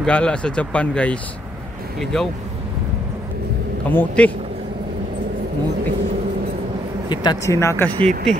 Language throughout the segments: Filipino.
Gala sa Japan guys. Ligaw. Kamuti. Kamuti. Hitachi Nakashiti.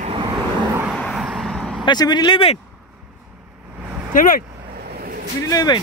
7-Eleven. 7-Eleven.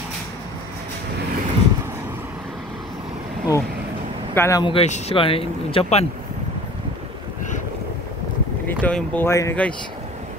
Oh, kala mo guys, Japan. Dito yung buhay na guys.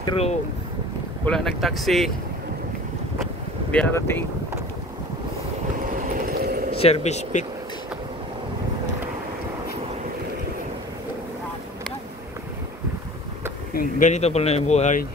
Pero wala nagtaxi. Di arating. Service pick. Ganito pala yung buhay.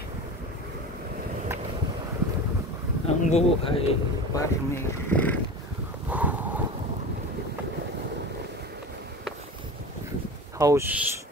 Ang buhay parang house.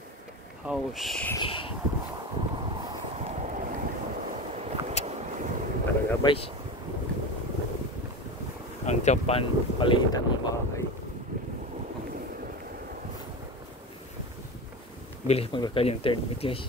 Talaga guys. Ang Japan palitan ng bahay. Bilis magbakal yung third meet guys.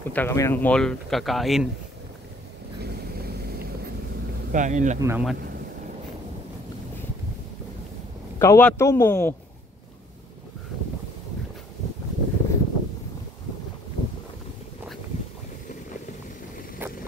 Punta kami ng mall, kakain. Kain lang naman. Kawatomo.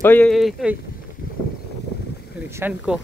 Oy. Maliksan ko.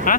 Ha?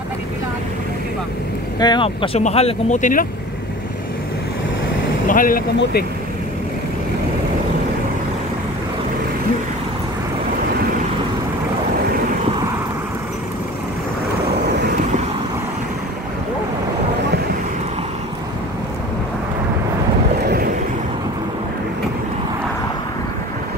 Matali nila ang kamuti ba? Kaya nga, kaso mahal ang kamuti nila. Mahal lang kamuti.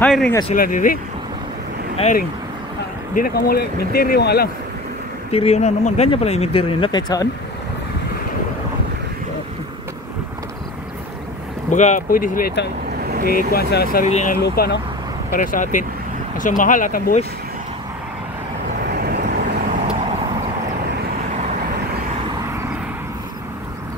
Hiring nga sila diri. Hiring. Di na kamuli, minteryo nga lang. Minteryo na naman. Ganyan pala yung minteryo nila kahit saan. Baga pwede sila ikuhan sa sarili ng lupa, no? Para sa atin. Kaso mahal at ang buwis.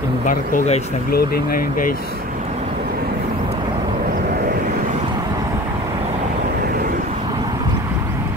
Yung barko guys, nag-loading ngayon guys.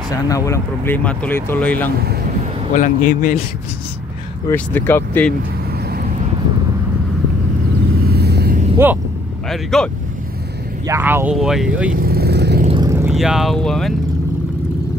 Sana walang problema, tuloy-tuloy lang. Walang email. Where's the captain? Wow, very good. Yaw, oy. Yaw man.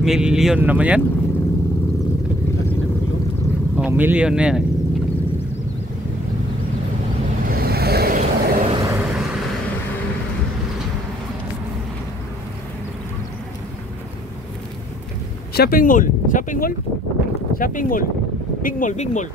Million naman yan. Oh, million na yan. Shopping mall. Big mall.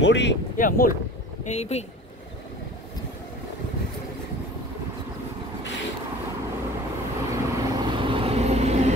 Mori. Yeah, mall.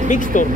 Big store.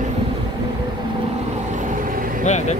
Wala ka?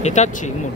Hitachi mall.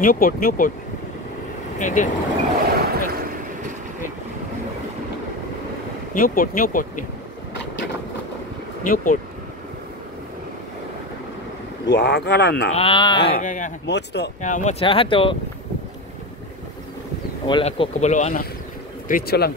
Newport. There. Newport. わからんな。もうちょっと。もうちょっと。Wala ako kabaloan na. Diretso lang.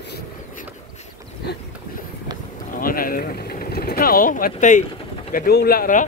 Oo, atay. Gadula ra.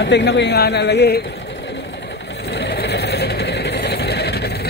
Mantig na ko yung ana lagi.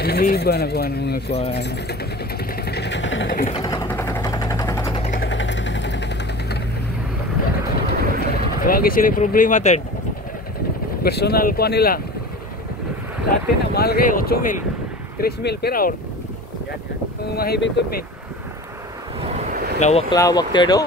Diliba na ko anong nakuhaan. Lagi sila problema third. Personal ko nila. Sa atin ang mahal kayo 8,000, 3,000 per hour. Kung ma-heavy equipment. Lawak-lawak third oh.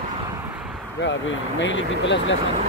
Grabe, mahilig din pala sila sa ano.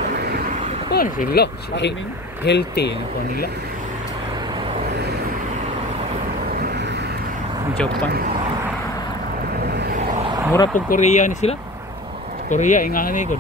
Ano sila? Healthy ano po nila. Japan. Mura po Korea ni sila. Korea ingahan ni ko.